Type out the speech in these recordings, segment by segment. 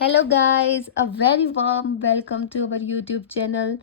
Hello guys, a very warm welcome to our YouTube channel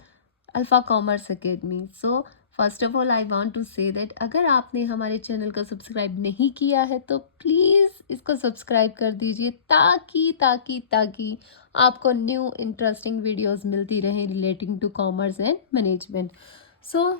Alpha Commerce Academy. So first of all I want to say that अगर आपने हमारे channel को subscribe नहीं किया है तो प्लीज़ इसको सब्सक्राइब कर दीजिए ताकि आपको न्यू इंटरेस्टिंग वीडियोस मिलती रहें relating to commerce and management.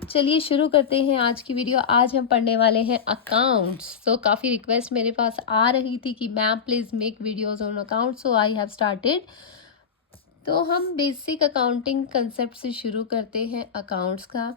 चलिए शुरू करते हैं आज की वीडियो। आज हम पढ़ने वाले हैं अकाउंट्स। काफ़ी रिक्वेस्ट मेरे पास आ रही थी कि ma'am please make videos on account, so I have started. तो हम बेसिक अकाउंटिंग कंसेप्ट से शुरू करते हैं अकाउंट्स का।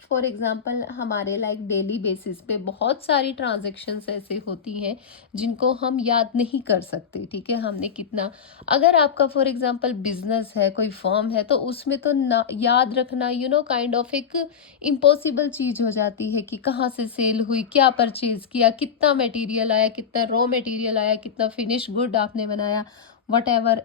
फॉर एग्जांपल हमारे डेली बेसिस पे बहुत सारी ट्रांजैक्शंस ऐसे होती हैं जिनको हम याद नहीं कर सकते। ठीक है, हमने कितना, अगर आपका फॉर एग्जांपल बिजनेस है, कोई फर्म है, तो उसमें तो ना याद रखना काइंड ऑफ एक इम्पॉसिबल चीज़ हो जाती है कि कहाँ से सेल हुई, क्या परचेज किया, कितना मटेरियल आया, कितना रॉ मटेरियल आया, कितना फिनिश गुड आपने बनाया, what ever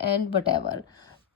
and what ever.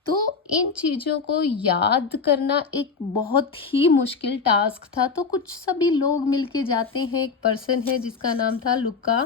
तो इन चीज़ों को याद करना एक बहुत ही मुश्किल टास्क था। तो कुछ सभी लोग मिलके जाते हैं, एक पर्सन है जिसका नाम था लुका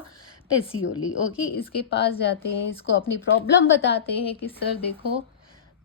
पेसियोली। ओके, इसके पास जाते हैं, इसको अपनी प्रॉब्लम बताते हैं कि सर देखो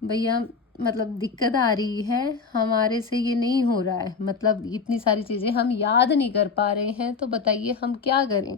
भैया, दिक्कत आ रही है, हमारे से ये नहीं हो रहा है, इतनी सारी चीज़ें हम याद नहीं कर पा रहे हैं, तो बताइए हम क्या करें।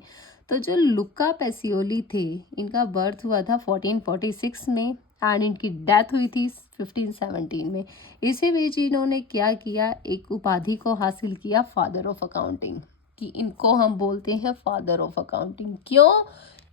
तो जो लुका पेसियोली थे, इनका बर्थ हुआ था 1446 में एंड इनकी डेथ हुई थी 1517 में। इसी बीच इन्होंने क्या किया, एक उपाधि को हासिल किया, फादर ऑफ अकाउंटिंग, कि इनको हम बोलते हैं फादर ऑफ अकाउंटिंग। क्यों?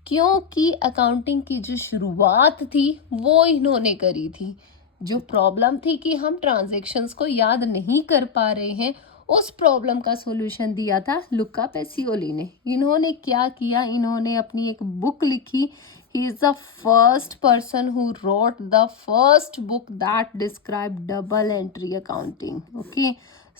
क्योंकि अकाउंटिंग की जो शुरुआत थी वो इन्होंने करी थी। जो प्रॉब्लम थी कि हम ट्रांजैक्शंस को याद नहीं कर पा रहे हैं, उस प्रॉब्लम का सॉल्यूशन दिया था लुका पेसियोली ने। इन्होंने क्या किया, इन्होंने अपनी एक बुक लिखी। He is the first person who wrote the first book that described double entry accounting. Okay,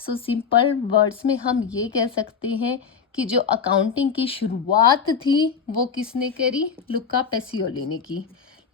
so simple words में हम ये कह सकते हैं कि जो अकाउंटिंग की शुरुआत थी वो किसने करी, लुका पेसियोली ने की।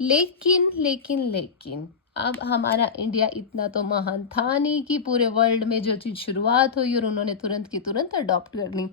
लेकिन अब हमारा इंडिया इतना तो महान था नहीं कि पूरे वर्ल्ड में जो चीज़ शुरुआत हुई और उन्होंने तुरंत की तुरंत अडॉप्ट कर ली।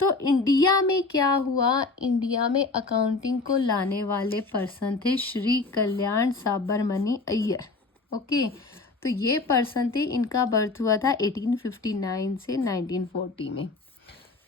तो इंडिया में क्या हुआ, इंडिया में अकाउंटिंग को लाने वाले पर्सन थे श्री कल्याण साबरमणि अय्यर। ओके, तो ये पर्सन थे, इनका बर्थ हुआ था 1859 से 1940 में।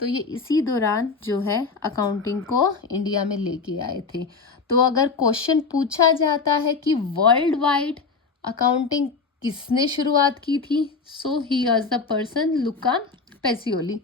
तो ये इसी दौरान जो है अकाउंटिंग को इंडिया में लेके आए थे। तो अगर क्वेश्चन पूछा जाता है कि वर्ल्ड वाइड अकाउंटिंग किसने शुरुआत की थी, so he was the person Luca Pacioli.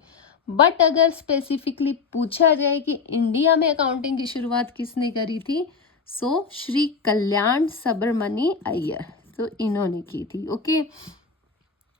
But अगर स्पेसिफिकली पूछा जाए कि इंडिया में अकाउंटिंग की शुरुआत किसने करी थी, सो श्री कल्याण साबरमणि अय्यर, तो इन्होंने की थी। ओके,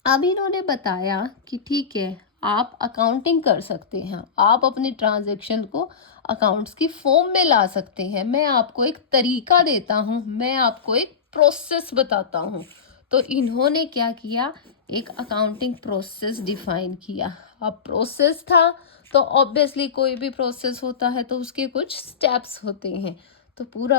अब इन्होंने बताया कि ठीक है, आप अकाउंटिंग कर सकते हैं, आप अपने ट्रांजैक्शन को अकाउंट्स की फॉर्म में ला सकते हैं। मैं आपको एक तरीका देता हूँ, मैं आपको एक प्रोसेस बताता हूँ। तो इन्होंने क्या किया, एक अकाउंटिंग प्रोसेस डिफाइन किया। अब प्रोसेस था तो ऑब्वियसली कोई भी प्रोसेस होता है तो उसके कुछ स्टेप्स होते हैं, तो पूरा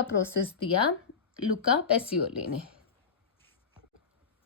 प्रोसेस दिया लुका पेसियोली ने।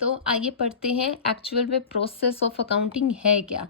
तो आइए पढ़ते हैं एक्चुअल में प्रोसेस ऑफ अकाउंटिंग है क्या।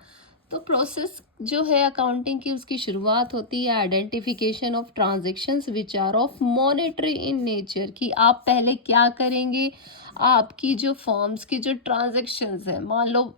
तो प्रोसेस जो है अकाउंटिंग की, उसकी शुरुआत होती है identification of transactions which are of monetary in nature, कि आप पहले क्या करेंगे, आपकी जो फॉर्म्स की जो ट्रांजैक्शंस है, मान लो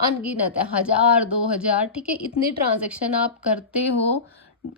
अनगिनत है, 1000 2000, ठीक है, इतने ट्रांजैक्शन आप करते हो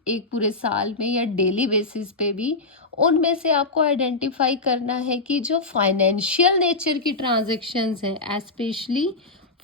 एक पूरे साल में या डेली बेसिस पे भी, उनमें से आपको आइडेंटिफाई करना है कि जो फाइनेंशियल नेचर की ट्रांजैक्शंस हैं, स्पेशली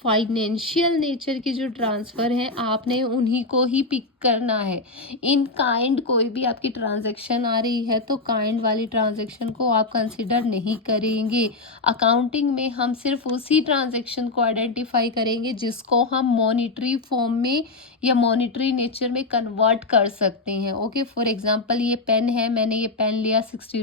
फाइनेंशियल नेचर के जो ट्रांसफ़र हैं, आपने उन्हीं को ही पिक करना है। इन काइंड कोई भी आपकी ट्रांजैक्शन आ रही है तो काइंड वाली ट्रांजैक्शन को आप कंसिडर नहीं करेंगे। अकाउंटिंग में हम सिर्फ उसी ट्रांजैक्शन को आइडेंटिफाई करेंगे जिसको हम मॉनिटरी फॉर्म में या मॉनिटरी नेचर में कन्वर्ट कर सकते हैं। ओके, फॉर एग्जांपल ये पेन है, मैंने ये पेन लिया 60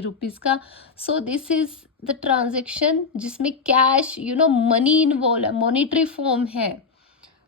रुपीज़ का, so this is the transaction जिसमें कैश मनी इन्वॉल्व है, मॉनिटरी फॉर्म है,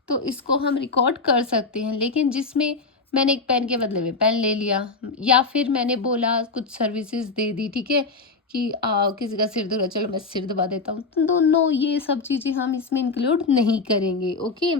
तो इसको हम रिकॉर्ड कर सकते हैं। लेकिन जिसमें मैंने एक पेन के बदले में पेन ले लिया, या फिर मैंने बोला कुछ सर्विसेज दे दी, ठीक है, कि किसी का सिर दुख रहा, चलो मैं सिर दबा देता हूँ, तो दोनों ये सब चीज़ें हम इसमें इंक्लूड नहीं करेंगे। ओके,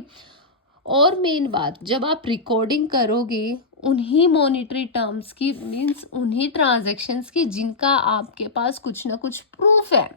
और मेन बात, जब आप रिकॉर्डिंग करोगे उन्हीं मॉनेटरी टर्म्स की, मीन्स उन्हीं ट्रांजेक्शन्स की जिनका आपके पास कुछ ना कुछ प्रूफ है।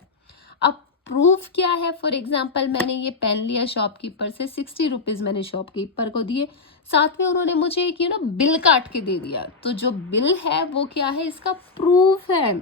अब प्रूफ क्या है? फॉर एग्जाम्पल मैंने ये पेन लिया शॉपकीपर से, 60 रुपीज़ मैंने शॉपकीपर को दिए, साथ में उन्होंने मुझे एक बिल काट के दे दिया। तो जो बिल है वो क्या है? इसका प्रूफ है।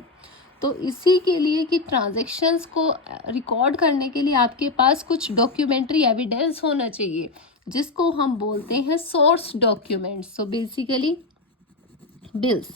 तो इसी के लिए कि ट्रांजैक्शंस को रिकॉर्ड करने के लिए आपके पास कुछ डॉक्यूमेंट्री एविडेंस होना चाहिए, जिसको हम बोलते हैं source documents. So basically bills,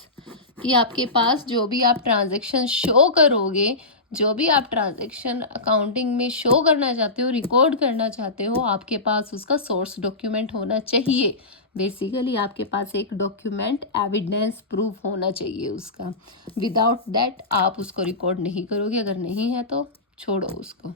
कि आपके पास जो भी आप ट्रांजैक्शन शो करोगे, जो भी आप ट्रांजैक्शन अकाउंटिंग में शो करना चाहते हो, रिकॉर्ड करना चाहते हो, आपके पास उसका सोर्स डॉक्यूमेंट होना चाहिए। बेसिकली आपके पास एक डॉक्यूमेंट एविडेंस प्रूफ होना चाहिए उसका। विदाउट दैट आप उसको रिकॉर्ड नहीं करोगे। अगर नहीं है तो छोड़ो उसको।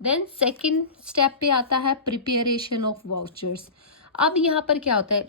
देन सेकेंड स्टेप पे आता है प्रिपेरेशन ऑफ वाउचर्स। अब यहाँ पर क्या होता है,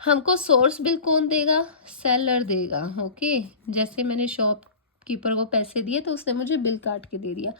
हमको सोर्स बिल कौन देगा? सेलर देगा। ओके, जैसे मैंने शॉपकीपर को पैसे दिए तो उसने मुझे बिल काट के दे दिया।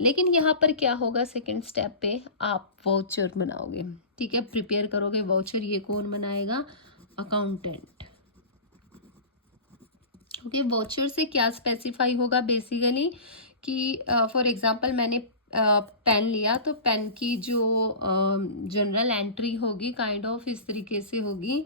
लेकिन यहाँ पर क्या होगा, सेकंड स्टेप पे आप वाउचर बनाओगे। ठीक है, प्रिपेयर करोगे वाउचर। ये कौन बनाएगा? अकाउंटेंट। ओके, वाउचर से क्या स्पेसिफाई होगा बेसिकली कि फॉर एग्जांपल मैंने पेन लिया, तो पेन की जो जनरल एंट्री होगी काइंड ऑफ इस तरीके से होगी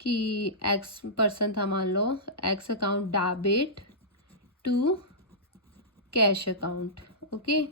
कि एक्स पर्सन था, मान लो X account debit to cash account. Okay,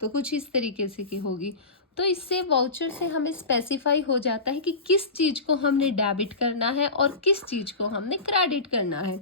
तो कुछ इस तरीके से की होगी। तो इससे वाउचर से हमें स्पेसिफाई हो जाता है कि किस चीज़ को हमने डेबिट करना है और किस चीज़ को हमने क्रेडिट करना है।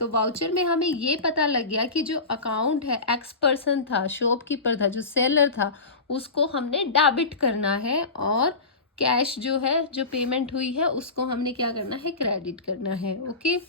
तो वाउचर में हमें ये पता लग गया कि जो अकाउंट है, एक्स पर्सन था, शॉपकीपर था, जो सेलर था, उसको हमने डेबिट करना है, और कैश जो है, जो पेमेंट हुई है, उसको हमने क्या करना है? क्रेडिट करना है। Okay,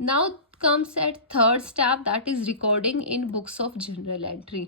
now comes at third step, that is recording in books of journal entry।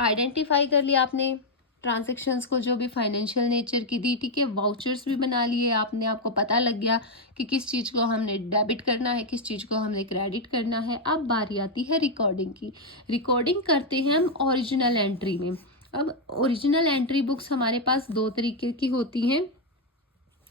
Identify कर लिया आपने ट्रांजेक्शन्स को जो भी फाइनेंशियल नेचर की दी। ठीक है, वाउचर्स भी बना लिए आपने, आपको पता लग गया कि किस चीज़ को हमने डेबिट करना है, किस चीज़ को हमने क्रेडिट करना है। अब बारी आती है रिकॉर्डिंग की। रिकॉर्डिंग करते हैं हम ओरिजिनल एंट्री में। अब ओरिजिनल एंट्री बुक्स हमारे पास दो तरीके की होती हैं,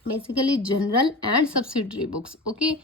basically general and subsidiary books. Okay,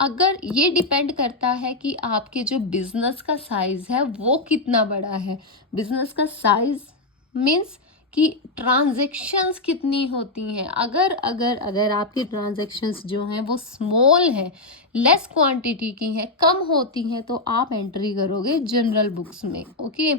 अगर ये डिपेंड करता है कि आपके जो बिजनेस का साइज है वो कितना बड़ा है। बिजनेस का साइज मीन्स कि ट्रांजैक्शंस कितनी होती हैं। अगर अगर अगर आपके ट्रांजैक्शंस जो हैं वो स्मॉल हैं, लेस क्वांटिटी की हैं, कम होती हैं, तो आप एंट्री करोगे जनरल बुक्स में। ओके,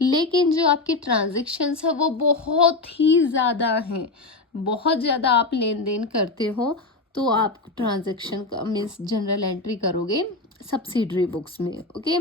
लेकिन जो आपके ट्रांजैक्शंस है वो बहुत ही ज़्यादा हैं, बहुत ज़्यादा आप लेन देन करते हो, तो आप ट्रांजैक्शन का मीन्स जनरल एंट्री करोगे सब्सिडरी बुक्स में। ओके,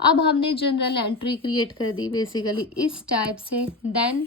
अब हमने जनरल एंट्री क्रिएट कर दी बेसिकली इस टाइप से। Then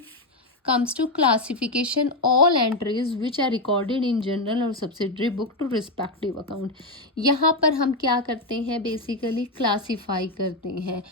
comes to classification, all entries which are recorded in journal और subsidiary book to respective account. यहाँ पर हम क्या करते हैं? बेसिकली क्लासीफाई करते हैं,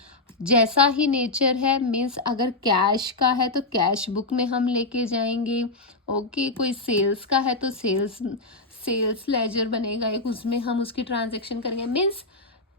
जैसा ही नेचर है। मीन्स अगर कैश का है तो कैश बुक में हम लेके जाएंगे। ओके, कोई सेल्स का है तो सेल्स लेजर बनेगा एक, उसमें हम उसकी ट्रांजैक्शन करेंगे। मीन्स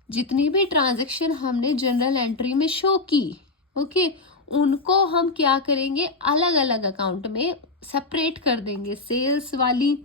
जितनी भी ट्रांजैक्शन हमने जनरल एंट्री में शो की, ओके, उनको हम क्या करेंगे? अलग अलग अकाउंट में सेपरेट कर देंगे। सेल्स वाली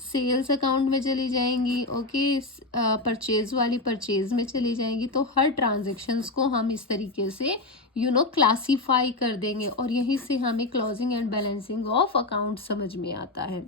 सेल्स अकाउंट में चली जाएंगी, ओके, परचेज वाली परचेज में चली जाएंगी। तो हर ट्रांजैक्शंस को हम इस तरीके से क्लासीफाई कर देंगे, और यहीं से हमें closing and balancing of account समझ में आता है।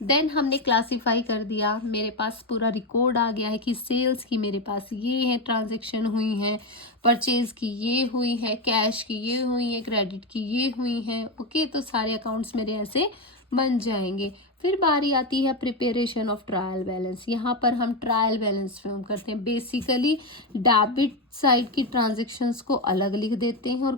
देन हमने क्लासीफाई कर दिया, मेरे पास पूरा रिकॉर्ड आ गया है कि सेल्स की मेरे पास ये है ट्रांजैक्शन हुई हैं, परचेज की ये हुई है, कैश की ये हुई है, क्रेडिट की ये हुई हैं। ओके, तो सारे अकाउंट्स मेरे ऐसे बन जाएंगे। फिर बारी आती है प्रिपरेशन ऑफ ट्रायल बैलेंस। यहाँ पर हम ट्रायल बैलेंस फॉर्म करते हैं। बेसिकली डेबिट साइड की ट्रांजैक्शंस को अलग लिख देते हैं और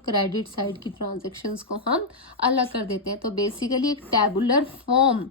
क्रेडिट साइड की ट्रांजैक्शंस को हम अलग कर देते हैं। तो बेसिकली एक टैबुलर फॉर्म,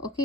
ओके,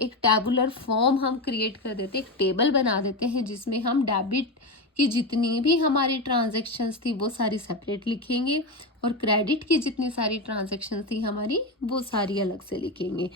एक टैबुलर फॉर्म हम क्रिएट कर देते हैं, एक टेबल बना देते हैं जिसमें हम डेबिट की जितनी भी हमारी ट्रांजैक्शंस थी वो सारी सेपरेट लिखेंगे, और क्रेडिट की जितनी सारी ट्रांजैक्शंस थी हमारी वो सारी अलग से लिखेंगे।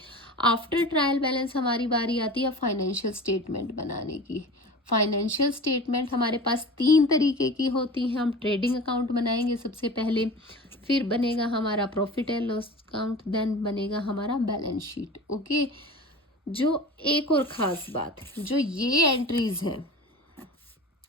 आफ्टर ट्रायल बैलेंस हमारी बारी आती है फाइनेंशियल स्टेटमेंट बनाने की। फाइनेंशियल स्टेटमेंट हमारे पास 3 तरीके की होती हैं। हम ट्रेडिंग अकाउंट बनाएंगे सबसे पहले, फिर बनेगा हमारा profit and loss account, then बनेगा हमारा बैलेंस शीट। ओके, जो एक और ख़ास बात, जो ये एंट्रीज़ हैं,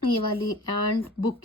ये वाली एंड बुक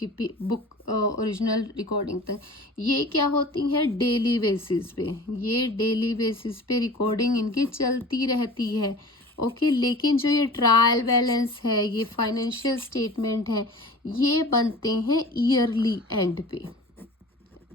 ओरिजिनल रिकॉर्डिंग तक, ये क्या होती हैं डेली बेसिस पे, ये डेली बेसिस पे रिकॉर्डिंग इनकी चलती रहती है। ओके, लेकिन जो ये ट्रायल बैलेंस है, ये फाइनेंशियल स्टेटमेंट है, ये बनते हैं ईयरली एंड पे।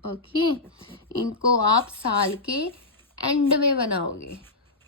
ओके, इनको आप साल के एंड में बनाओगे।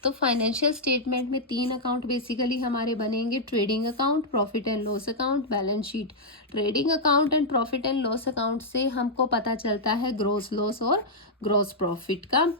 तो फाइनेंशियल स्टेटमेंट में 3 अकाउंट बेसिकली हमारे बनेंगे, trading account, profit and loss account, balance sheet. Trading account and profit and loss account से हमको पता चलता है ग्रॉस लॉस और ग्रॉस प्रॉफिट का।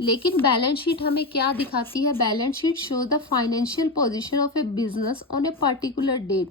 लेकिन बैलेंस शीट हमें क्या दिखाती है? Balance sheet show the financial position of a business on a particular date,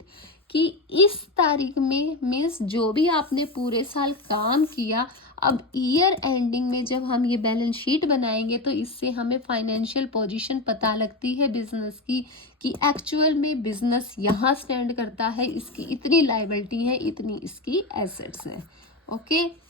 कि इस तारीख में मीन्स जो भी आपने पूरे साल काम किया, अब ईयर एंडिंग में जब हम ये बैलेंस शीट बनाएंगे तो इससे हमें फाइनेंशियल पोजीशन पता लगती है बिजनेस की, कि एक्चुअल में बिजनेस यहाँ स्टैंड करता है, इसकी इतनी लायबिलिटी है, इतनी इसकी एसेट्स हैं। Okay,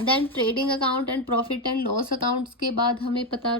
then trading account and profit and loss accounts के बाद हमें पता,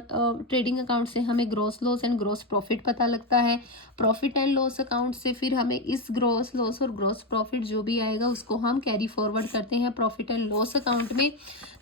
ट्रेडिंग अकाउंट से हमें gross loss and gross profit पता लगता है। प्रॉफिट एंड लॉस अकाउंट से फिर हमें इस ग्रॉस लॉस और ग्रॉस प्रॉफिट जो भी आएगा उसको हम कैरी फॉरवर्ड करते हैं प्रॉफिट एंड लॉस अकाउंट में।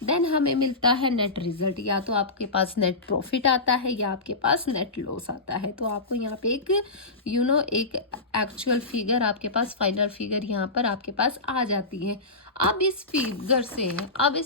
देन हमें मिलता है नेट रिजल्ट, या तो आपके पास नेट प्रॉफिट आता है या आपके पास नेट लॉस आता है। तो आपको यहाँ पे एक एक एक्चुअल फिगर, आपके पास फाइनल फिगर यहाँ पर आपके पास आ जाती है। अब इस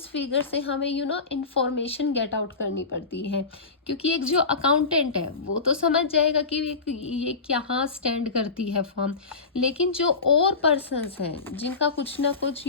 फिगर से हमें इंफॉर्मेशन गेट आउट करनी पड़ती है, क्योंकि एक जो अकाउंटेंट है वो तो समझ जाएगा कि ये कहाँ स्टैंड करती है फर्म, लेकिन जो और पर्सन्स हैं जिनका कुछ ना कुछ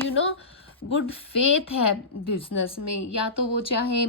गुड फेथ है बिजनेस में, या तो वो चाहे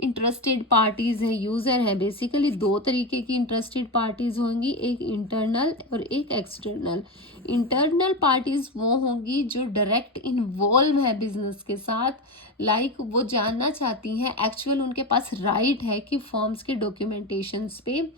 इंटरेस्टेड पार्टीज हैं, यूजर है, बेसिकली 2 तरीके की इंटरेस्टेड पार्टीज होंगी, एक इंटरनल और एक एक्सटर्नल। इंटरनल पार्टीज वो होंगी जो डायरेक्ट इन्वॉल्व है बिजनेस के साथ, लाइक वो जानना चाहती हैं, एक्चुअल उनके पास राइट है कि फर्म्स के डॉक्यूमेंटेशंस पे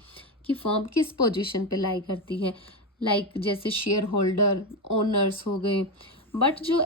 कि फर्म किस पोजीशन पे लाई करती है, लाइक जैसे शेयर होल्डर, ओनर्स हो गए। बट जो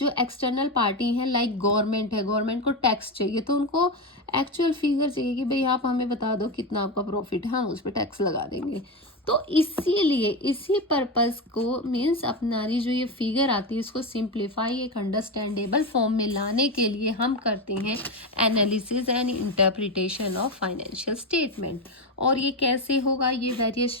एक्सटर्नल पार्टी है, लाइक गवर्नमेंट है, गवर्नमेंट को टैक्स चाहिए, तो उनको एक्चुअल फिगर चाहिए कि भाई आप हमें बता दो कितना आपका प्रॉफिट है, हम उस पर टैक्स लगा देंगे। तो इसीलिए इसी पर्पस को मीन्स अपनारी जो ये फिगर आती है इसको सिंप्लीफाई एक अंडरस्टैंडेबल फॉर्म में लाने के लिए हम करते हैं analysis and interpretation of financial statement. और ये कैसे होगा? ये वेरियस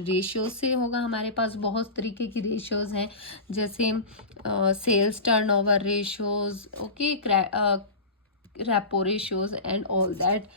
रेशियोज से होगा। हमारे पास बहुत तरीके की रेशियोज हैं, जैसे sales turnover ratios, okay, repo ratios and all that.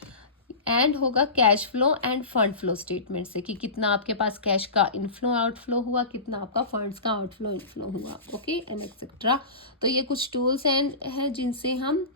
And होगा cash flow and fund flow statement से, कि कितना आपके पास कैश का इनफ्लो आउटफ्लो हुआ, कितना आपका फंड्स का आउटफ्लो इनफ्लो हुआ, ओके एंड एक्सेट्रा। तो ये कुछ टूल्स हैं जिनसे हम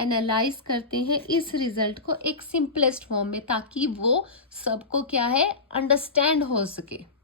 एनालाइज करते हैं इस रिजल्ट को एक सिंपलेस्ट फॉर्म में, ताकि वो सबको क्या है अंडरस्टैंड हो सके।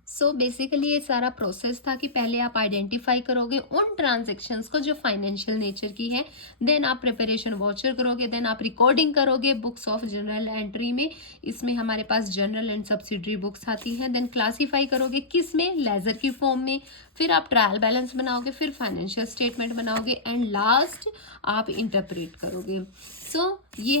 सो बेसिकली ये सारा प्रोसेस था कि पहले आप आइडेंटिफाई करोगे उन ट्रांजेक्शन्स को जो फाइनेंशियल नेचर की है, देन आप प्रिपरेशन वॉचर करोगे, देन आप रिकॉर्डिंग करोगे बुक्स ऑफ जनरल एंट्री में, इसमें हमारे पास जनरल एंड सब्सिडरी बुक्स आती हैं। देन क्लासीफाई करोगे किस में? लेजर की फॉर्म में। फिर आप ट्रायल बैलेंस बनाओगे, फिर फाइनेंशियल स्टेटमेंट बनाओगे, एंड लास्ट आप इंटरप्रेट करोगे। सो ये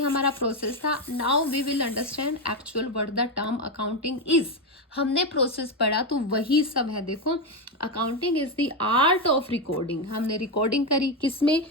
हमारा प्रोसेस था। Now we will understand actual what the term accounting is. हमने प्रोसेस पढ़ा तो वही सब है। देखो, accounting is the art of recording. हमने रिकॉर्डिंग करी किसमें?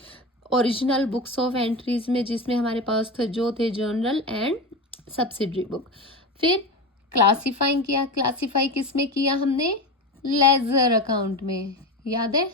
ओरिजिनल बुक्स ऑफ एंट्रीज में, जिसमें हमारे पास थे जर्नल एंड सब्सिडरी बुक। फिर क्लासीफाइंग किया, क्लासीफाई किसमें किया हमने? लेजर अकाउंट में, याद है?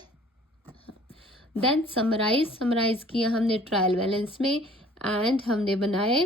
देन समराइज किया हमने ट्रायल बैलेंस में, एंड हमने बनाए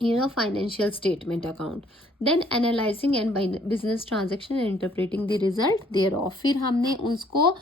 financial statement account. Then analysing and business transaction and interpreting the result thereof. फिर हमने उसको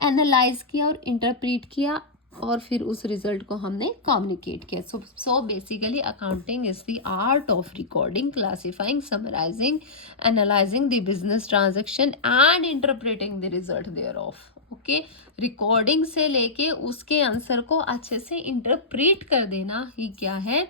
एनालाइज किया और इंटरप्रेट किया, और फिर उस रिजल्ट को हमने कम्युनिकेट किया। So basically accounting is the art of recording, classifying, summarising, analysing the business transaction and interpreting the result thereof. Okay, recording से लेके उसके आंसर को अच्छे से इंटरप्रेट कर देना ही क्या है?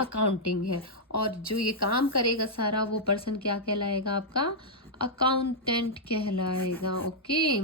अकाउंटिंग है। और जो ये काम करेगा सारा, वो पर्सन क्या कहलाएगा? आपका अकाउंटेंट कहलाएगा। ओके,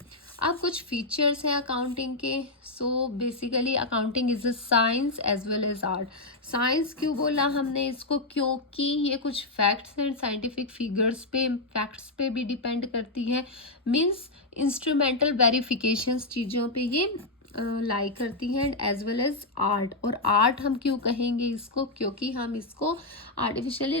अब कुछ फीचर्स हैं अकाउंटिंग के। So basically accounting is a science as well as art. Science क्यों बोला हमने इसको, क्योंकि ये कुछ फैक्ट्स एंड साइंटिफिक फिगर्स पे, फैक्ट्स पे भी डिपेंड करती है। मीन्स इंस्ट्रूमेंटल वेरिफिकेशंस चीज़ों पे ये लाई करती हैं, एज वेल एज आर्ट। और आर्ट हम क्यों कहेंगे इसको, क्योंकि हम इसको आर्टिफिशियली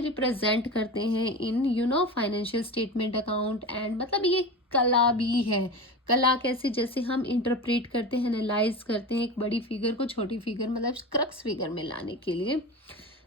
रिप्रेजेंट करते हैं in financial statement account and, मतलब ये कला भी है। कला कैसे, जैसे हम इंटरप्रेट करते हैं, एनालाइज करते हैं एक बड़ी फिगर को छोटी फिगर, मतलब क्रक्स फिगर में लाने के लिए।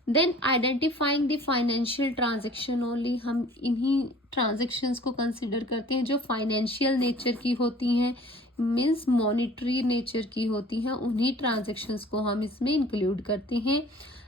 Then identifying the financial transaction only, हम इन्हीं ट्रांजेक्शन्स को कंसिडर करते हैं जो फाइनेंशियल नेचर की होती हैं, मीन्स मॉनिटरी नेचर की होती हैं, उन्हीं ट्रांजेक्शन्स को हम इसमें इंक्लूड करते हैं।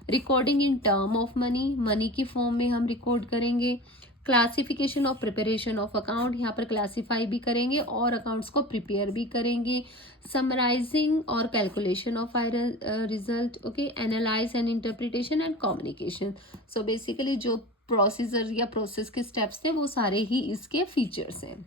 Recording in term of money, money की फॉर्म में हम रिकॉर्ड करेंगे। Classification of preparation of account, यहाँ पर क्लासीफाई भी करेंगे और अकाउंट्स को प्रिपेयर भी करेंगे। समराइजिंग और calculation of result, okay, analyse and interpretation and communication. So basically जो प्रोसीजर या प्रोसेस के स्टेप्स थे वो सारे ही इसके फीचर्स हैं।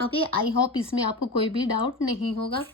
ओके, आई होप इसमें आपको कोई भी डाउट नहीं होगा।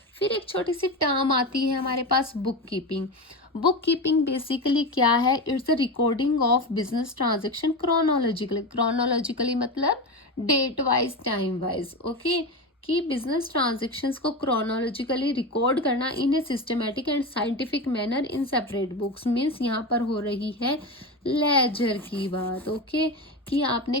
फिर एक छोटी सी टर्म आती है हमारे पास, bookkeeping. Bookkeeping basically क्या है, it's the recording of business transaction chronologically. Chronologically मतलब date wise, time wise, okay, कि बिजनेस ट्रांजेक्शन्स को क्रोनोलॉजिकली रिकॉर्ड करना in a systematic and scientific manner in separate books. Means यहाँ पर हो रही है लेजर की बात, ओके, कि आपने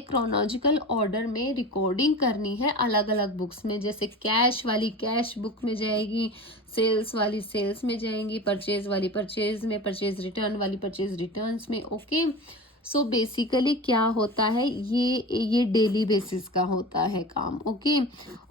क्रोनोलॉजिकल ऑर्डर में रिकॉर्डिंग करनी है अलग अलग बुक्स में। जैसे कैश वाली कैश बुक में जाएगी, सेल्स वाली सेल्स में जाएंगी, परचेज वाली परचेज में, परचेज रिटर्न वाली परचेज रिटर्न्स में, ओके। सो बेसिकली क्या होता है, ये डेली बेसिस का होता है काम, ओके।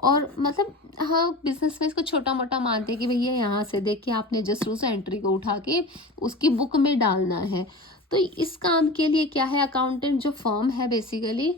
और मतलब हाँ, बिजनेस में इसको छोटा मोटा मानते हैं कि भैया यहाँ से देख के आपने जस्ट उस एंट्री को उठा के उसकी बुक में डालना है। तो इस काम के लिए क्या है, अकाउंटेंट जो फर्म है बेसिकली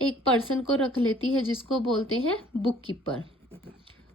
एक पर्सन को रख लेती है जिसको बोलते हैं बुक कीपर।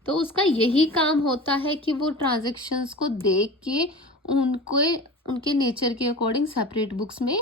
तो उसका यही काम होता है कि वो ट्रांजेक्शन्स को देख के उनको उनके नेचर के अकॉर्डिंग सेपरेट बुक्स में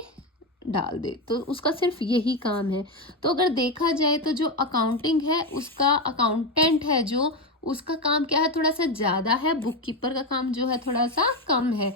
डाल दे, तो उसका सिर्फ यही काम है। तो अगर देखा जाए तो जो अकाउंटिंग है उसका, अकाउंटेंट है जो, उसका काम क्या है, थोड़ा सा ज़्यादा है, बुक कीपर का काम जो है थोड़ा सा कम है।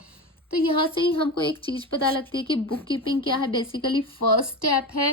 तो यहाँ से ही हमको एक चीज़ पता लगती है कि बुक कीपिंग क्या है, बेसिकली फर्स्ट स्टेप है।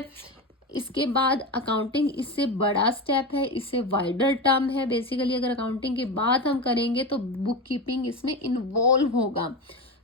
इसके बाद अकाउंटिंग इससे बड़ा स्टेप है, इससे वाइडर टर्म है। बेसिकली अगर अकाउंटिंग की बात हम करेंगे तो बुक कीपिंग इसमें इन्वॉल्व होगा।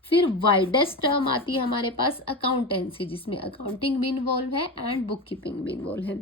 फिर वाइडेस्ट टर्म आती है हमारे पास अकाउंटेंसी, जिसमें अकाउंटिंग भी इन्वॉल्व है एंड बुक कीपिंग भी इन्वॉल्व है।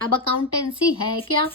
अब अकाउंटेंसी है क्या,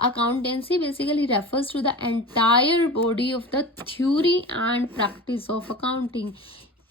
accountancy basically refers to the entire body of the theory and practice of accounting,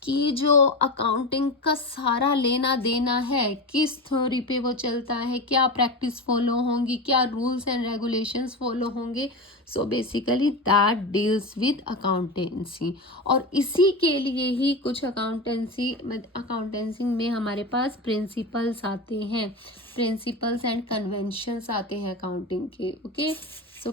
कि जो अकाउंटिंग का सारा लेना देना है किस थ्योरी पे वो चलता है, क्या प्रैक्टिस फॉलो होंगी, क्या रूल्स एंड रेगुलेशंस फॉलो होंगे। So basically that deals with accountancy. और इसी के लिए ही कुछ अकाउंटेंसी में हमारे पास प्रिंसिपल्स आते हैं, प्रिंसिपल्स एंड कन्वेंशंस आते हैं अकाउंटिंग के, ओके। सो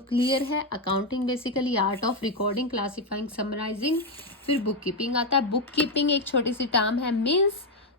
क्लियर है, accounting basically art of recording, classifying, summarising. फिर बुक कीपिंग आता है। बुक कीपिंग एक छोटी सी टर्म है, मीन्स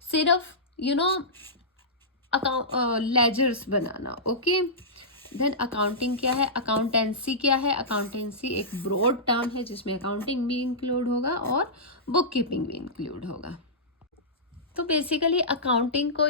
सिर्फ अकाउंट लेजर्स बनाना, ओके। देन अकाउंटिंग क्या है, अकाउंटेंसी क्या है, अकाउंटेंसी एक ब्रॉड टर्म है जिसमें अकाउंटिंग भी इंक्लूड होगा और बुक कीपिंग भी इंक्लूड होगा। तो बेसिकली अकाउंटिंग को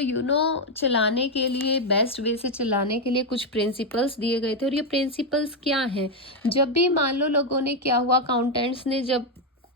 चलाने के लिए, बेस्ट वे से चलाने के लिए कुछ प्रिंसिपल्स दिए गए थे। और ये प्रिंसिपल्स क्या हैं, जब भी मान लो लोगों ने, क्या हुआ, अकाउंटेंट्स ने जब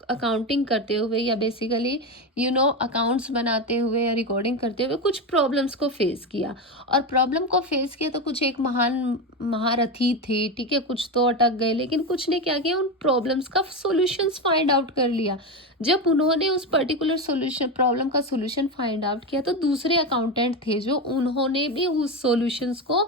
अकाउंटिंग करते हुए या बेसिकली अकाउंट्स बनाते हुए या रिकॉर्डिंग करते हुए कुछ प्रॉब्लम्स को फेस किया, और प्रॉब्लम को फेस किया तो कुछ एक महान महारथी थे, ठीक है, कुछ तो अटक गए, लेकिन कुछ ने क्या किया, उन प्रॉब्लम्स का सॉल्यूशंस फाइंड आउट कर लिया। जब उन्होंने उस पर्टिकुलर सॉल्यूशन, प्रॉब्लम का सॉल्यूशन फाइंड आउट किया, तो दूसरे अकाउंटेंट थे जो, उन्होंने भी उस सॉल्यूशंस को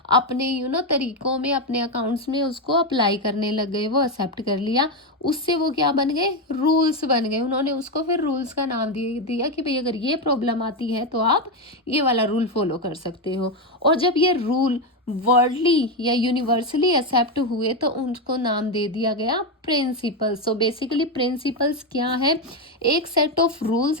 अपने तरीकों में, अपने अकाउंट्स में उसको अप्लाई करने लग गए, वो एक्सेप्ट कर लिया। उससे वो क्या बन गए, रूल्स बन गए। उन्होंने उसको फिर रूल्स का नाम दे दिया कि भाई अगर ये प्रॉब्लम आती है तो आप ये वाला रूल फॉलो कर सकते हो। और जब ये रूल वर्ल्डली या यूनिवर्सली एक्सेप्ट हुए तो उनको नाम दे दिया गया प्रिंसिपल्स। सो बेसिकली प्रिंसिपल्स क्या है, एक set of rules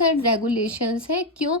and regulations है, क्यों,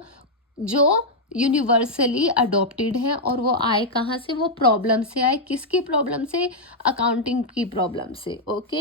जो यूनिवर्सली अडॉप्टेड है और वो आए कहाँ से, वो प्रॉब्लम से आए। किसकी प्रॉब्लम से? अकाउंटिंग की प्रॉब्लम से। ओके,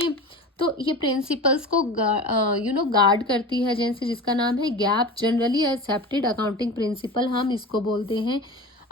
तो ये प्रिंसिपल्स को गार्ड करती है एजेंसी, जिसका नाम है gap generally accepted accounting principle, हम इसको बोलते हैं।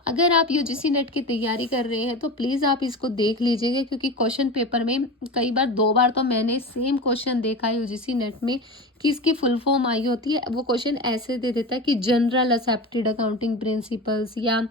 अगर आप यूजीसी नेट की तैयारी कर रहे हैं तो प्लीज़ आप इसको देख लीजिएगा, क्योंकि क्वेश्चन पेपर में कई बार, 2 बार तो मैंने सेम क्वेश्चन देखा है यूजीसी नेट में कि इसकी फुल फॉर्म आई होती है। वो क्वेश्चन ऐसे दे देता है कि जनरल एक्सेप्टेड अकाउंटिंग प्रिंसिपल्स या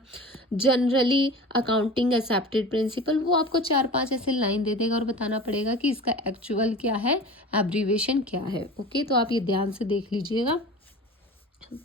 जनरली अकाउंटिंग एक्सेप्टेड प्रिंसिपल, वो आपको 4-5 ऐसे लाइन दे देगा और बताना पड़ेगा कि इसका एक्चुअल क्या है, एब्रीवेशन क्या है। ओके, तो आप ये ध्यान से देख लीजिएगा।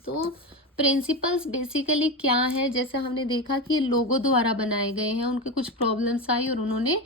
तो प्रिंसिपल्स बेसिकली क्या है, जैसे हमने देखा कि लोगो द्वारा बनाए गए हैं, उनके कुछ प्रॉब्लम्स आई और उन्होंने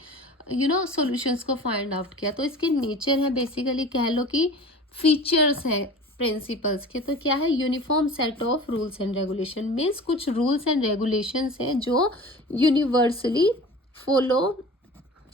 सॉल्यूशंस को फाइंड आउट किया। तो इसके नेचर है, बेसिकली कह लो कि फीचर्स है प्रिंसिपल्स के। तो क्या है? Uniform set of rules and regulation, means कुछ रूल्स एंड रेगुलेशंस हैं जो यूनिवर्सली फॉलो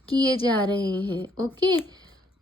किए जा रहे हैं। ओके,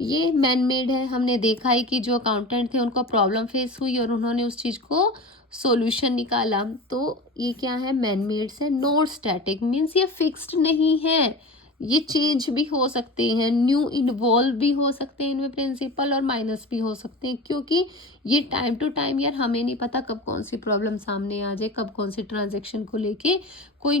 ये मैन मेड है। हमने देखा है कि जो अकाउंटेंट थे उनको प्रॉब्लम फेस हुई और उन्होंने उस चीज़ को सॉल्यूशन निकाला। तो ये क्या है? मैन मेड्स है। नॉट स्टैटिक, मीन्स ये फिक्स्ड नहीं है, ये चेंज भी हो सकते हैं, न्यू इन्वॉल्व भी हो सकते हैं इनमें प्रिंसिपल, और माइनस भी हो सकते हैं, क्योंकि ये टाइम टू टाइम, यार हमें नहीं पता कब कौन सी प्रॉब्लम सामने आ जाए, कब कौन सी ट्रांजेक्शन को लेके कोई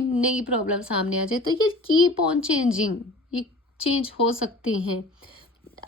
नई प्रॉब्लम सामने आ जाए। तो ये कीप ऑन चेंजिंग, ये चेंज हो सकते हैं।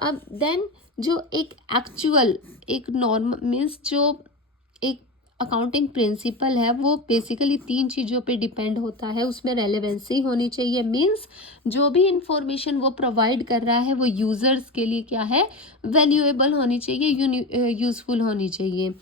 अब देन जो एक एक्चुअल, एक नॉर्मल, मीन्स जो एक अकाउंटिंग प्रिंसिपल है, वो बेसिकली 3 चीज़ों पे डिपेंड होता है। उसमें रेलेवेंसी होनी चाहिए, मीन्स जो भी इंफॉर्मेशन वो प्रोवाइड कर रहा है वो यूजर्स के लिए क्या है? वैल्यूएबल होनी चाहिए, यूजफुल होनी चाहिए।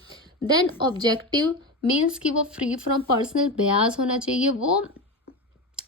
देन ऑब्जेक्टिव, मीन्स कि वो फ्री फ्रॉम पर्सनल बयास होना चाहिए, वो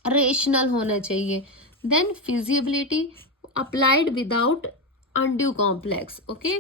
रेशनल होना चाहिए। Then feasibility, applied without undue complex. Okay,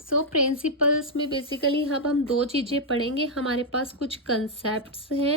so principles में बेसिकली हम 2 चीज़ें पढ़ेंगे। हमारे पास कुछ कंसेप्ट्स हैं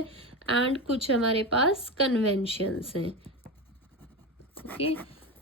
एंड कुछ हमारे पास कन्वेंशंस हैं। ओके,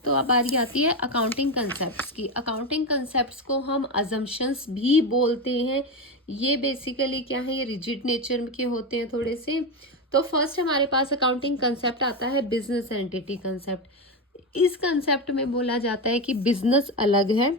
तो अब बारी आती है अकाउंटिंग कंसेप्ट्स की। अकाउंटिंग कंसेप्ट्स को हम अजम्पशंस भी बोलते हैं। ये बेसिकली क्या है? ये रिजिड नेचर के होते हैं थोड़े से। तो फर्स्ट हमारे पास अकाउंटिंग कंसेप्ट आता है बिजनेस एंटिटी कंसेप्ट। इस कंसेप्ट में बोला जाता है कि बिजनेस अलग है,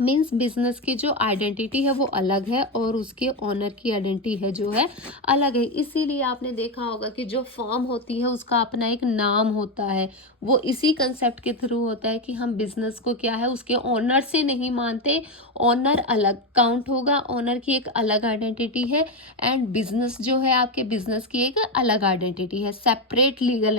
मीन्स बिजनेस की जो आइडेंटिटी है वो अलग है और उसके ऑनर की आइडेंटिटी है जो है अलग है। इसीलिए आपने देखा होगा कि जो फर्म होती है उसका अपना एक नाम होता है। वो इसी कंसेप्ट के थ्रू होता है कि हम बिजनेस को क्या है, उसके ऑनर से नहीं मानते। ऑनर अलग काउंट होगा, ऑनर की एक अलग आइडेंटिटी है एंड बिजनेस जो है आपके बिजनेस की एक अलग आइडेंटिटी है, सेपरेट लीगल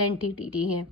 एंटिटी है।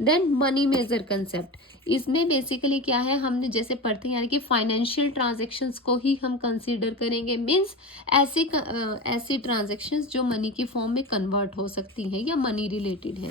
देन मनी मेजर कंसेप्ट, इसमें बेसिकली क्या है, हमने जैसे पढ़ते हैं यानी कि फाइनेंशियल ट्रांजैक्शंस को ही हम कंसीडर करेंगे। मीन्स ऐसी ट्रांजैक्शंस जो मनी की फॉर्म में कन्वर्ट हो सकती हैं या मनी रिलेटेड है।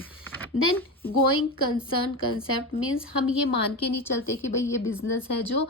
Then going concern concept, means हम ये मान के नहीं चलते कि भाई ये बिजनेस है जो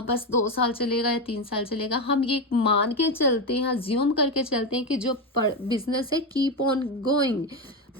बस 2 साल चलेगा या 3 साल चलेगा। हम ये मान के चलते हैं, अज्यूम करके चलते हैं कि जो बिजनेस है कीप ऑन गोइंग,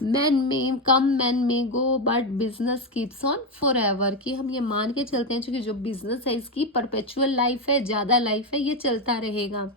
मैन में कम मैन में go but business keeps on for ever, कि हम ये मान के चलते हैं क्योंकि जो बिजनेस है इसकी परपेचुअल लाइफ है, ज़्यादा लाइफ है, ये चलता रहेगा।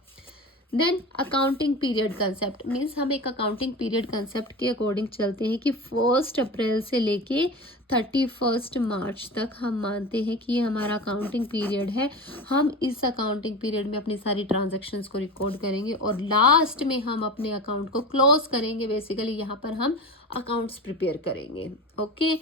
Then accounting period concept, means हम एक अकाउंटिंग पीरियड कंसेप्ट के अकॉर्डिंग चलते हैं कि 1 अप्रैल से लेके 31 मार्च तक हम मानते हैं कि ये हमारा अकाउंटिंग पीरियड है। हम इस अकाउंटिंग पीरियड में अपनी सारी ट्रांजैक्शंस को रिकॉर्ड करेंगे और लास्ट में हम अपने अकाउंट को क्लोज करेंगे। बेसिकली यहाँ पर हम अकाउंट्स प्रिपेयर करेंगे। ओके,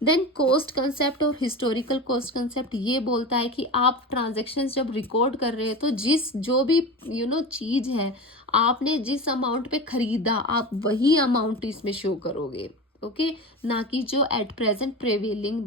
देन कॉस्ट कंसेप्ट और हिस्टोरिकल कॉस्ट कंसेप्ट ये बोलता है कि आप ट्रांजैक्शंस जब रिकॉर्ड कर रहे हैं तो जो भी चीज़ है आपने जिस अमाउंट पे खरीदा आप वही अमाउंट इसमें शो करोगे। ओके, ना कि जो एट प्रेजेंट प्रेवेलिंग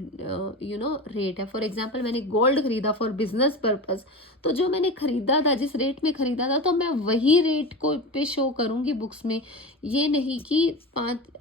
रेट है। फॉर एग्जांपल मैंने गोल्ड खरीदा फॉर बिजनेस पर्पस, तो जो मैंने खरीदा था, जिस रेट में खरीदा था, तो मैं वही रेट को पे शो करूंगी बुक्स में। ये नहीं कि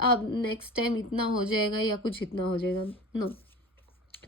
अब नेक्स्ट टाइम इतना हो जाएगा या कुछ इतना हो जाएगा, no.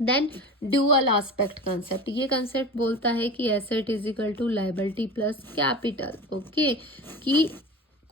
Then dual aspect concept, ये कंसेप्ट बोलता है कि asset is equal to liability plus capital. Okay, कि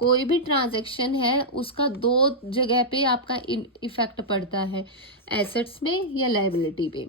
कोई भी ट्रांजैक्शन है उसका 2 जगह पे आपका इफेक्ट पड़ता है, एसेट्स में या लायबिलिटी पे,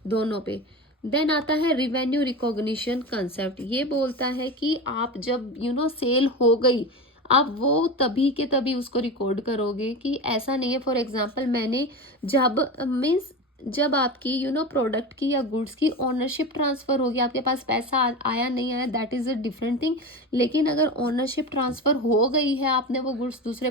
दोनों पे। देन आता है रिवेन्यू रिकॉग्निशन कंसेप्ट। ये बोलता है कि आप जब सेल हो गई, आप वो तभी के तभी उसको रिकॉर्ड करोगे, कि ऐसा नहीं है फॉर एग्जांपल मैंने जब मीन्स जब आपकी प्रोडक्ट की या गुड्स की ओनरशिप ट्रांसफर होगी, आपके पास पैसा आया नहीं आया, that is a different thing. लेकिन अगर ओनरशिप ट्रांसफर हो गई है, आपने वो गुड्स दूसरे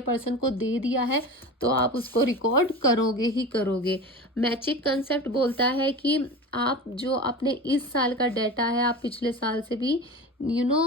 पर्सन को दे दिया है, तो आप उसको रिकॉर्ड करोगे ही करोगे। मैचिंग कंसेप्ट बोलता है कि आप जो अपने इस साल का डाटा है, आप पिछले साल से भी यू नो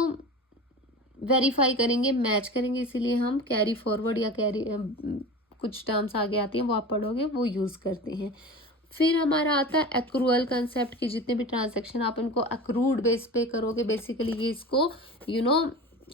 वेरीफाई करेंगे, मैच करेंगे, इसीलिए हम कैरी फॉरवर्ड या कैरी कुछ टर्म्स आगे आती हैं वो आप पढ़ोगे, वो यूज़ करते हैं। फिर हमारा आता है एक्रूअल कंसेप्ट की जितने भी ट्रांजैक्शन आप इनको अक्रूड बेस पे करोगे, बेसिकली ये इसको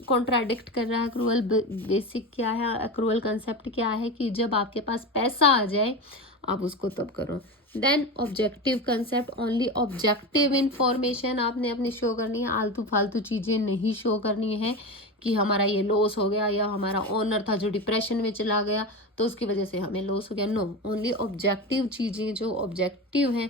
कॉन्ट्राडिक्ट कर रहा है। एक्रूअल बेसिक क्या है, एक्रूअल कंसेप्ट क्या है कि जब आपके पास पैसा आ जाए आप उसको तब करो। Then objective concept, only objective information आपने अपनी शो करनी है, आलतू फालतू चीज़ें नहीं शो करनी है कि हमारा ये लॉस हो गया या हमारा ओनर था जो डिप्रेशन में चला गया तो उसकी वजह से हमें लॉस हो गया। नो, ओनली ऑब्जेक्टिव चीज़ें जो ऑब्जेक्टिव हैं,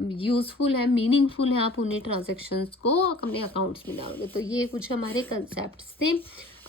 यूजफुल है, मीनिंगफुल है, आप उन्हीं ट्रांजेक्शन्स को अपने अकाउंट्स में डालोगे। तो ये कुछ हमारे कंसेप्ट थे।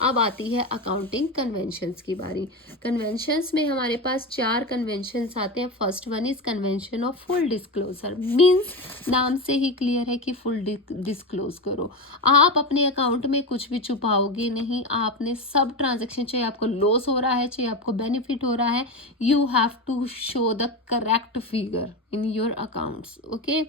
अब आती है अकाउंटिंग कन्वेंशंस की बारी। कन्वेंशंस में हमारे पास 4 कन्वेंशंस आते हैं। First one is convention of full disclosure, means नाम से ही क्लियर है कि फुल डिस्क्लोज करो। आप अपने अकाउंट में कुछ भी छुपाओगे नहीं, आपने सब ट्रांजेक्शन, चाहे आपको लॉस हो रहा है चाहे आपको बेनिफिट हो रहा है, you have to show the correct figure in your accounts. Okay,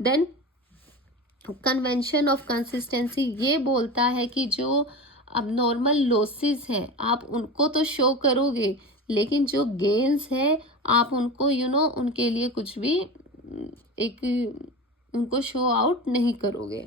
then convention of consistency, ये बोलता है कि जो अब नॉर्मल लॉसेस हैं आप उनको तो शो करोगे, लेकिन जो गेन्स है आप उनको उनके लिए कुछ भी एक उनको शो आउट नहीं करोगे।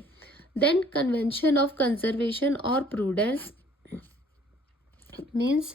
देन कन्वेंशन ऑफ कंजर्वेशन और प्रूडेंस मीन्स,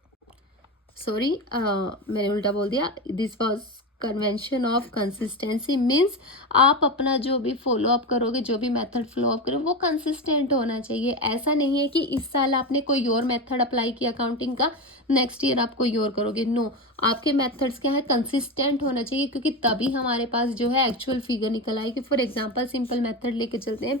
सॉरी मैंने उल्टा बोल दिया, this was convention of consistency means आप अपना जो भी फॉलो अप करोगे, जो भी मेथड फॉलो अप करोगे वो कंसिस्टेंट होना चाहिए। ऐसा नहीं है कि इस साल आपने कोई और मेथड अप्लाई किया अकाउंटिंग का, नेक्स्ट ईयर आप कोई और करोगे। नो, आपके मेथड्स क्या है, कंसिस्टेंट होना चाहिए, क्योंकि तभी हमारे पास जो है एक्चुअल फिगर निकल आएगी। फॉर एग्जाम्पल सिंपल मेथड लेके चलते हैं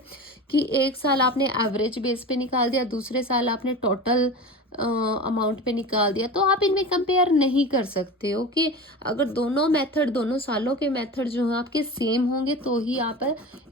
कि एक साल आपने एवरेज बेस पे निकाल दिया, दूसरे साल आपने टोटल अमाउंट पे निकाल दिया, तो आप इनमें कंपेयर नहीं कर सकते हो कि अगर दोनों मेथड, दोनों सालों के मेथड जो है आपके सेम होंगे तो ही आप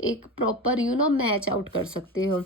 एक प्रॉपर मैच आउट कर सकते हो।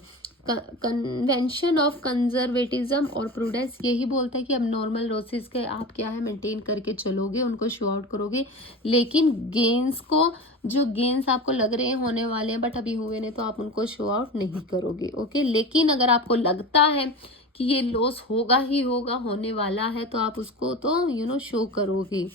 कन्वेंशन ऑफ कंजर्वेटिज्म और प्रूडेंस यही बोलता है कि अब नॉर्मल लॉसेस के आप क्या है मेंटेन करके चलोगे, उनको शो आउट करोगे, लेकिन गेन्स को, जो गेन्स आपको लग रहे हैं होने वाले हैं बट अभी हुए नहीं, तो आप उनको शो आउट नहीं करोगे। ओके, लेकिन अगर आपको लगता है कि ये लॉस होगा ही होगा, होने वाला है, तो आप उसको तो शो करोगे।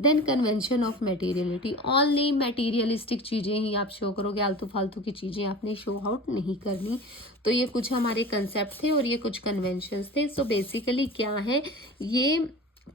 Then convention of materiality, only materialistic चीज़ें ही आप शो करोगे, आलतू फालतू की चीज़ें आपने शो आउट नहीं करनी। तो ये कुछ हमारे कंसेप्ट थे और ये कुछ कन्वेंशंस थे। सो बेसिकली क्या है, ये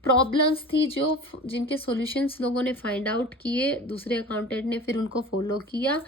प्रॉब्लम्स थी जो जिनके सॉल्यूशंस लोगों ने फाइंड आउट किए, दूसरे अकाउंटेंट ने फिर उनको फॉलो किया,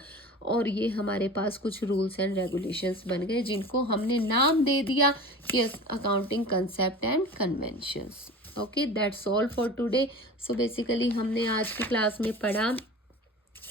और ये हमारे पास कुछ रूल्स एंड रेगुलेशंस बन गए जिनको हमने नाम दे दिया कि accounting concept and conventions. Okay, that's all for today. So basically हमने आज की क्लास में पढ़ा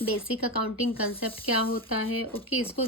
बेसिक अकाउंटिंग कंसेप्ट क्या होता है। ओके, इसको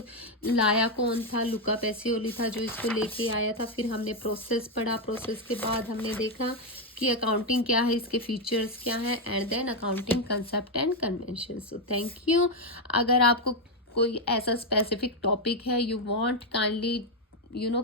लाया कौन था, लुका पैसिओली था जो इसको लेके आया था। फिर हमने प्रोसेस पढ़ा, प्रोसेस के बाद हमने देखा कि अकाउंटिंग क्या है, इसके फीचर्स क्या है, and then accounting concept and convention. So thank you. अगर आपको कोई ऐसा स्पेसिफिक टॉपिक है यू वांट, काइंडली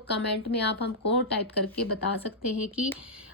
कमेंट में आप हमको टाइप करके बता सकते हैं कि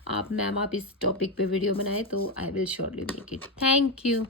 आप मैम आप इस टॉपिक पे वीडियो बनाए, तो I will surely make it. Thank you.